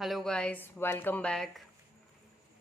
Hello guys, welcome back.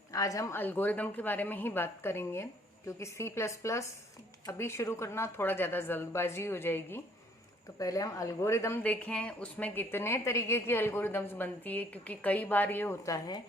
आज हम algorithm के बारे में ही बात करेंगे क्योंकि C++ अभी शुरू करना थोड़ा ज़्यादा जल्दबाजी हो जाएगी। तो पहले हम अलगोरिदम देखें, उसमें कितने तरीके की अलगोरिदम्स बनती है, क्योंकि कई बार ये होता है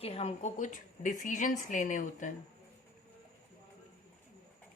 कि हमको कुछ डिसीजंस लेने होते हैं।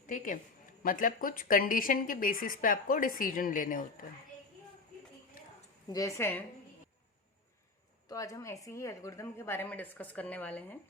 ठीक है, मतलब कुछ कंडीशन के बेसिस पे आपको डिसीजन लेने होते हैं। जैसे तो आज हम ऐसी ही एल्गोरिदम के बारे में डिस्कस करने वाले हैं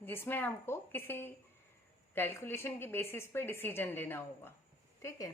जिसमें हमको किसी कैलकुलेशन की बेसिस पे डिसीजन लेना होगा। ठीक है,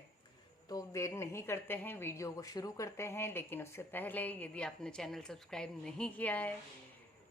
तो देर नहीं करते हैं, वीडियो को शुरू करते हैं। लेकिन उससे पहले यदि आपने चैनल सब्सक्राइब नहीं किया है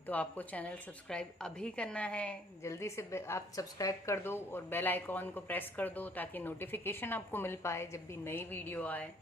तो आपको चैनल सब्सक्राइब अभी करना है। जल्दी से आप सब्सक्राइब कर दो और बेल आइकॉन को प्रेस कर दो ताकि नोटिफिकेशन आपको मिल पाए जब भी नई वीडियो आए।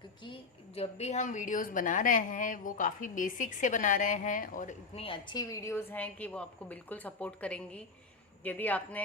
क्योंकि जब भी हम वीडियोस बना रहे हैं वो काफ़ी बेसिक से बना रहे हैं और इतनी अच्छी वीडियोस हैं कि वो आपको बिल्कुल सपोर्ट करेंगी। यदि आपने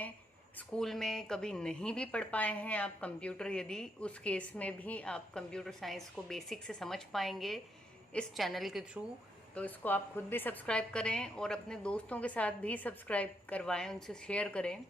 स्कूल में कभी नहीं भी पढ़ पाए हैं आप कंप्यूटर, यदि उस केस में भी आप कंप्यूटर साइंस को बेसिक से समझ पाएंगे इस चैनल के थ्रू। तो इसको आप खुद भी सब्सक्राइब करें और अपने दोस्तों के साथ भी सब्सक्राइब करवाएं, उनसे शेयर करें,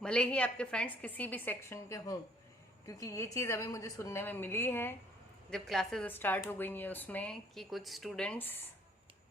भले ही आपके फ्रेंड्स किसी भी सेक्शन के हों। क्योंकि ये चीज़ अभी मुझे सुनने में मिली है जब क्लासेस स्टार्ट हो गई हैं उसमें, कि कुछ स्टूडेंट्स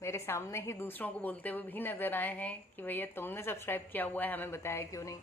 मेरे सामने ही दूसरों को बोलते हुए भी नज़र आए हैं कि भैया तुमने सब्सक्राइब किया हुआ है, हमें बताया क्यों नहीं।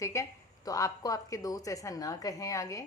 ठीक है, तो आपको आपके दोस्त ऐसा ना कहें आगे,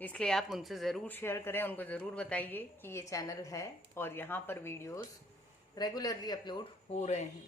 इसलिए आप उनसे ज़रूर शेयर करें, उनको ज़रूर बताइए कि ये चैनल है और यहाँ पर वीडियोस रेगुलरली अपलोड हो रहे हैं।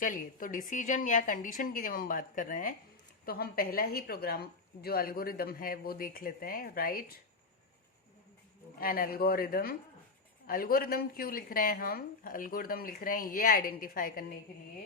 चलिए, तो डिसीजन या कंडीशन की जब हम बात कर रहे हैं तो हम पहला ही प्रोग्राम जो एल्गोरिदम है वो देख लेते हैं। Write an algorithm. एल्गोरिदम क्यों लिख रहे हैं हम? एल्गोरिदम लिख रहे हैं ये आइडेंटिफाई करने के लिए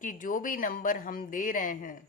कि जो भी नंबर हम दे रहे हैं,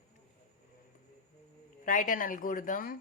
write an algorithm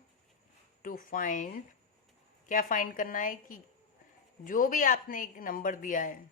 to find, क्या फाइंड करना है कि जो भी आपने एक नंबर दिया है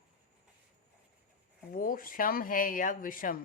वो सम है या विषम,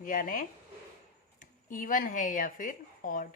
यानी इवन है या फिर ऑड।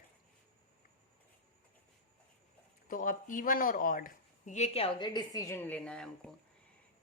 तो अब इवन और ऑड, ये क्या हो गया? डिसीजन लेना है हमको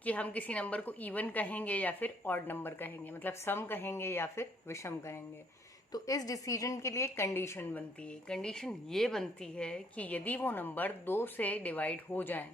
कि हम किसी नंबर को इवन कहेंगे या फिर ऑड नंबर कहेंगे, मतलब सम कहेंगे या फिर विषम कहेंगे। तो इस डिसीजन के लिए कंडीशन बनती है। कंडीशन ये बनती है कि यदि वो नंबर 2 से डिवाइड हो जाए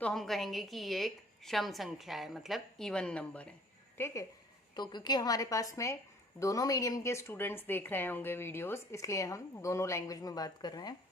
तो हम कहेंगे कि ये एक सम संख्या है, मतलब इवन नंबर है। ठीक है, तो क्योंकि हमारे पास में दोनों मीडियम के स्टूडेंट्स देख रहे होंगे वीडियोस, इसलिए हम दोनों लैंग्वेज में बात कर रहे हैं।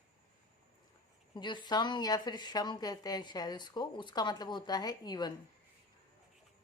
जो सम या फिर शम कहते हैं शायद इसको, उसका मतलब होता है इवन,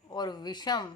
और विषम,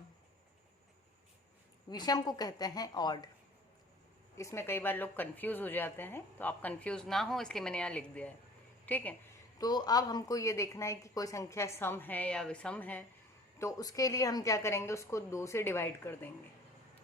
विषम को कहते हैं ऑड। इसमें कई बार लोग कंफ्यूज हो जाते हैं, तो आप कंफ्यूज ना हो इसलिए मैंने यहाँ लिख दिया है। ठीक है, तो अब हमको ये देखना है कि कोई संख्या सम है या विषम है। तो उसके लिए हम क्या करेंगे, उसको 2 से डिवाइड कर देंगे।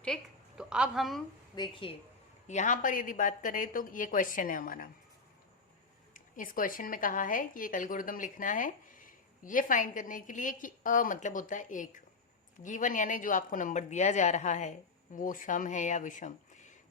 ठीक, तो अब हम देखिए यहाँ पर यदि बात करें तो ये क्वेश्चन है हमारा। इस क्वेश्चन में कहा है कि एक एल्गोरिदम लिखना है ये फाइंड करने के लिए कि अ मतलब होता है एक, गिवन यानी जो आपको नंबर दिया जा रहा है वो सम है या विषम।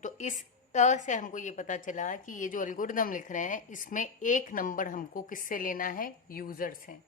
तो इस अ से हमको ये पता चला कि ये जो एल्गोरिदम लिख रहे हैं इसमें एक नंबर हमको किससे लेना है? यूजर से।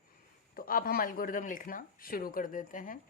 तो अब हम एल्गोरिदम लिखना शुरू कर देते हैं।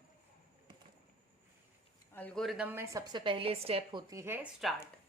एल्गोरिदम में सबसे पहले स्टेप होती है स्टार्ट।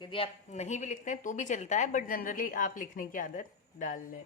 यदि आप नहीं भी लिखते हैं तो भी चलता है, बट जनरली आप लिखने की आदत डाल लें।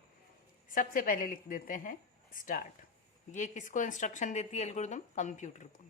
सबसे पहले लिख देते हैं स्टार्ट। ये किसको इंस्ट्रक्शन देती है एल्गोरिदम? कंप्यूटर को।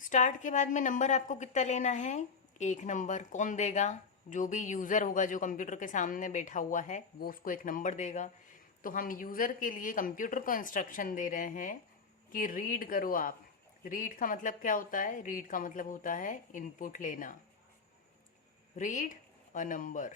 स्टार्ट के बाद में नंबर आपको कितना लेना है? एक नंबर। कौन देगा? जो भी यूज़र होगा जो कंप्यूटर के सामने बैठा हुआ है वो उसको एक नंबर देगा। तो हम यूज़र के लिए कंप्यूटर को इंस्ट्रक्शन दे रहे हैं कि रीड करो आप। रीड का मतलब क्या होता है? रीड का मतलब होता है इनपुट लेना। रीड अ नंबर,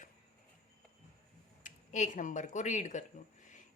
एक नंबर को रीड कर लो।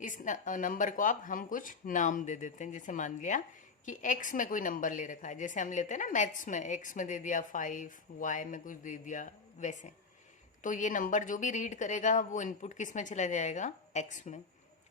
इस नंबर को आप हम कुछ नाम दे देते हैं। जैसे मान लिया कि x में कोई नंबर ले रखा है, जैसे हम लेते हैं ना मैथ्स में, x में दे दिया 5, y में कुछ दे दिया, वैसे। तो ये नंबर जो भी रीड करेगा वो इनपुट किस में चला जाएगा? x में।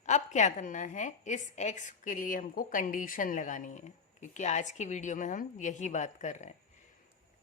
अब क्या करना है, इस x के लिए हमको कंडीशन लगानी है, क्योंकि आज की वीडियो में हम यही बात कर रहे हैं।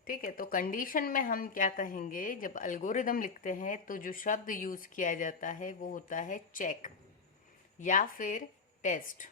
ठीक है, तो कंडीशन में हम क्या कहेंगे? जब एल्गोरिदम लिखते हैं तो जो शब्द यूज किया जाता है वो होता है चेक या फिर टेस्ट,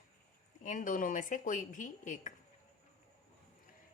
इन दोनों में से कोई भी एक।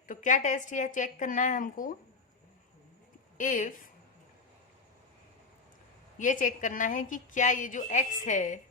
तो क्या टेस्ट यह चेक करना है हमको, इफ ये चेक करना है कि क्या ये जो x है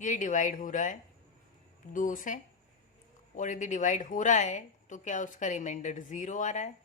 ये डिवाइड हो रहा है 2 से, और यदि डिवाइड हो रहा है तो क्या उसका रिमाइंडर 0 आ रहा है।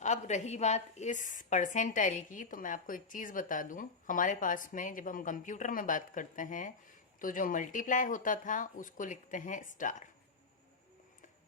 अब रही बात इस परसेंटाइल की, तो मैं आपको एक चीज़ बता दूं, हमारे पास में जब हम कंप्यूटर में बात करते हैं तो जो मल्टीप्लाई होता था उसको लिखते हैं स्टार,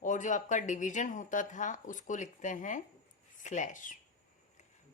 और जो आपका डिवीजन होता था उसको लिखते हैं स्लैश।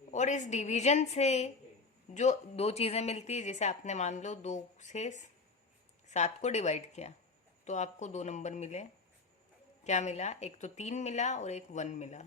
और इस डिवीजन से जो दो चीज़ें मिलती है, जैसे आपने मान लो 2 से 7 को डिवाइड किया तो आपको 2 नंबर मिले। क्या मिला, एक तो 3 मिला और एक 1 मिला।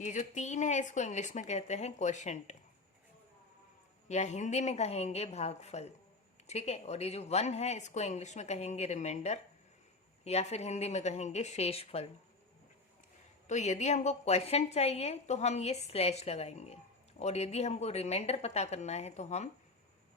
ये जो 3 है इसको इंग्लिश में कहते हैं क्वोशंट, या हिंदी में कहेंगे भागफल, ठीक है। और ये जो 1 है इसको इंग्लिश में कहेंगे रिमाइंडर, या फिर हिंदी में कहेंगे शेषफल। तो यदि हमको क्वोशंट चाहिए तो हम ये स्लैश लगाएंगे, और यदि हमको रिमाइंडर पता करना है तो हम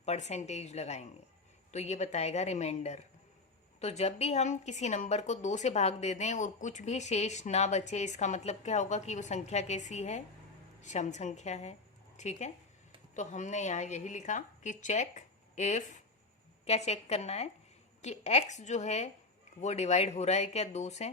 परसेंटेज लगाएंगे, तो ये बताएगा रिमाइंडर। तो जब भी हम किसी नंबर को 2 से भाग दे दें और कुछ भी शेष ना बचे, इसका मतलब क्या होगा कि वो संख्या कैसी है, सम संख्या है, ठीक है। तो हमने यहाँ यही लिखा कि चेक इफ, क्या चेक करना है कि x जो है वो डिवाइड हो रहा है क्या 2 से,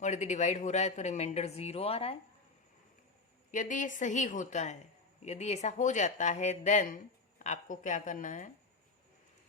और यदि डिवाइड हो रहा है तो रिमाइंडर 0 आ रहा है। यदि ये सही होता है, यदि ऐसा हो जाता है, देन आपको क्या करना है,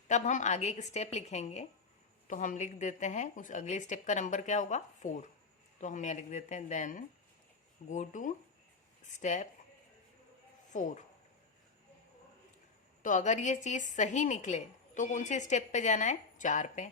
तब हम आगे एक स्टेप लिखेंगे। तो हम लिख देते हैं उस अगले स्टेप का नंबर क्या होगा 4। तो हम यहाँ लिख देते हैं देन गो टू स्टेप 4। तो अगर ये चीज़ सही निकले तो कौन सी स्टेप पे जाना है, 4 पे।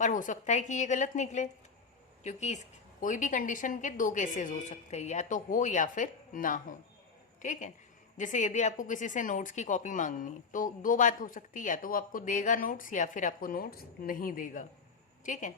पर हो सकता है कि ये गलत निकले, क्योंकि कोई भी कंडीशन के 2 केसेस हो सकते हैं, या तो हो या फिर ना हो, ठीक है। जैसे यदि आपको किसी से नोट्स की कॉपी मांगनी तो 2 बात हो सकती है, या तो वो आपको देगा नोट्स या फिर आपको नोट्स नहीं देगा, ठीक है।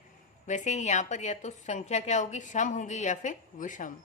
वैसे ही यहाँ पर या तो संख्या क्या होगी, सम होगी या फिर विषम।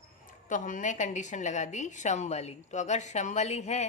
तो हमने कंडीशन लगा दी सम वाली। तो अगर सम वाली है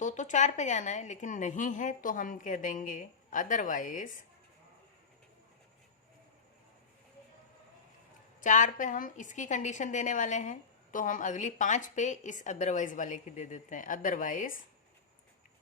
तो 4 पे जाना है, लेकिन नहीं है तो हम कह देंगे अदरवाइज 4 पे हम इसकी कंडीशन देने वाले हैं, तो हम अगली 5 पे इस अदरवाइज वाले की दे देते हैं। Otherwise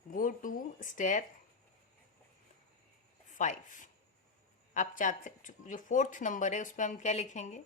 go to step 5। आप चाहते जो 4th नंबर है उस पर हम क्या लिखेंगे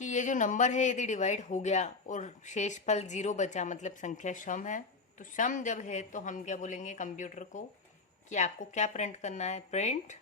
कि ये जो नंबर है यदि डिवाइड हो गया और शेषफल 0 बचा, मतलब संख्या सम है, तो सम जब है तो हम क्या बोलेंगे कंप्यूटर को कि आपको क्या प्रिंट करना है, प्रिंट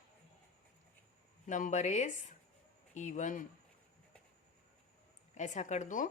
नंबर इज इवन, ऐसा कर दूं।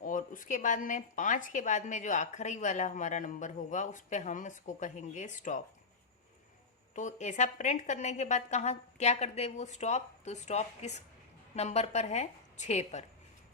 और उसके बाद में 5 के बाद में जो आखिरी वाला हमारा नंबर होगा उस पर हम इसको कहेंगे स्टॉप। तो ऐसा प्रिंट करने के बाद कहाँ क्या कर दे वो स्टॉप, तो स्टॉप किस नंबर पर है, 6 पर।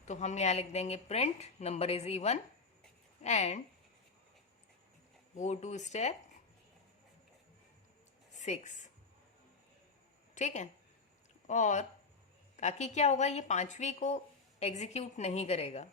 तो हम यहाँ लिख देंगे print number is even and go to step 6, ठीक है। और ताकि क्या होगा, ये 5वीं को एग्जीक्यूट नहीं करेगा,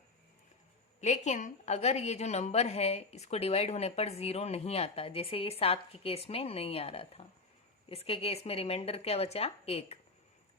लेकिन अगर ये जो नंबर है इसको डिवाइड होने पर 0 नहीं आता, जैसे ये 7 के केस में नहीं आ रहा था, इसके केस में रिमाइंडर क्या बचा 1,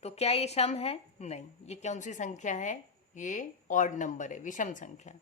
तो क्या ये सम है, नहीं, ये कौन सी संख्या है, ये ऑड नंबर है, विषम संख्या।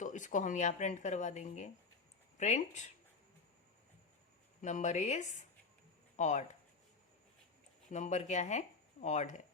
तो इसको हम यहाँ प्रिंट करवा देंगे, print number is odd, number क्या है, ऑड है।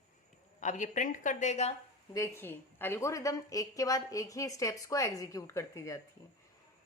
अब ये प्रिंट कर देगा। देखिए एल्गोरिदम एक के बाद एक ही स्टेप्स को एग्जीक्यूट करती जाती है,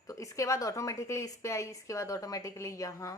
तो इसके बाद ऑटोमेटिकली इस पे आई, इसके बाद ऑटोमेटिकली यहाँ,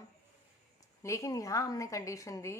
लेकिन यहाँ हमने कंडीशन दी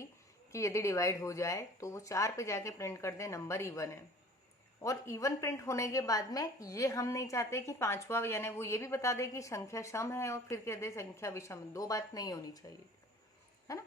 कि यदि डिवाइड हो जाए तो वो 4 पे जाके प्रिंट कर दे नंबर इवन है। और इवन प्रिंट होने के बाद में ये हम नहीं चाहते कि 5वां, यानी वो ये भी बता दे कि संख्या सम है और फिर कह दे संख्या विषम, 2 बात नहीं होनी चाहिए, है ना।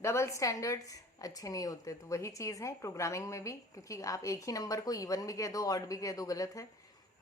डबल स्टैंडर्ड्स अच्छे नहीं होते। तो वही चीज़ है प्रोग्रामिंग में भी, क्योंकि आप एक ही नंबर को इवन भी कह दो ऑड भी कह दो गलत है।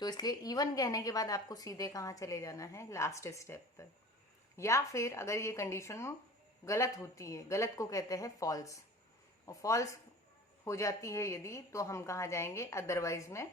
तो इसलिए इवन कहने के बाद आपको सीधे कहाँ चले जाना है, लास्ट स्टेप पर। या फिर अगर ये कंडीशन गलत होती है, गलत को कहते हैं फॉल्स, और फॉल्स हो जाती है यदि, तो हम कहाँ जाएंगे अदरवाइज में,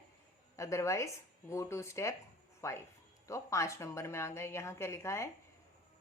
अदरवाइज गो टू स्टेप 5। तो 5 नंबर में आ गए। यहाँ क्या लिखा है,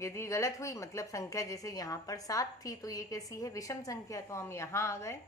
यदि गलत हुई मतलब संख्या जैसे यहाँ पर 7 थी तो ये कैसी है, विषम संख्या, तो हम यहाँ आ गए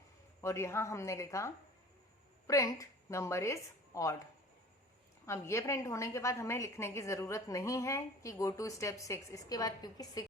और यहाँ हमने लिखा प्रिंट नंबर इज ऑड। अब ये प्रिंट होने के बाद हमें लिखने की ज़रूरत नहीं है कि गो टू स्टेप 6, इसके बाद क्योंकि 6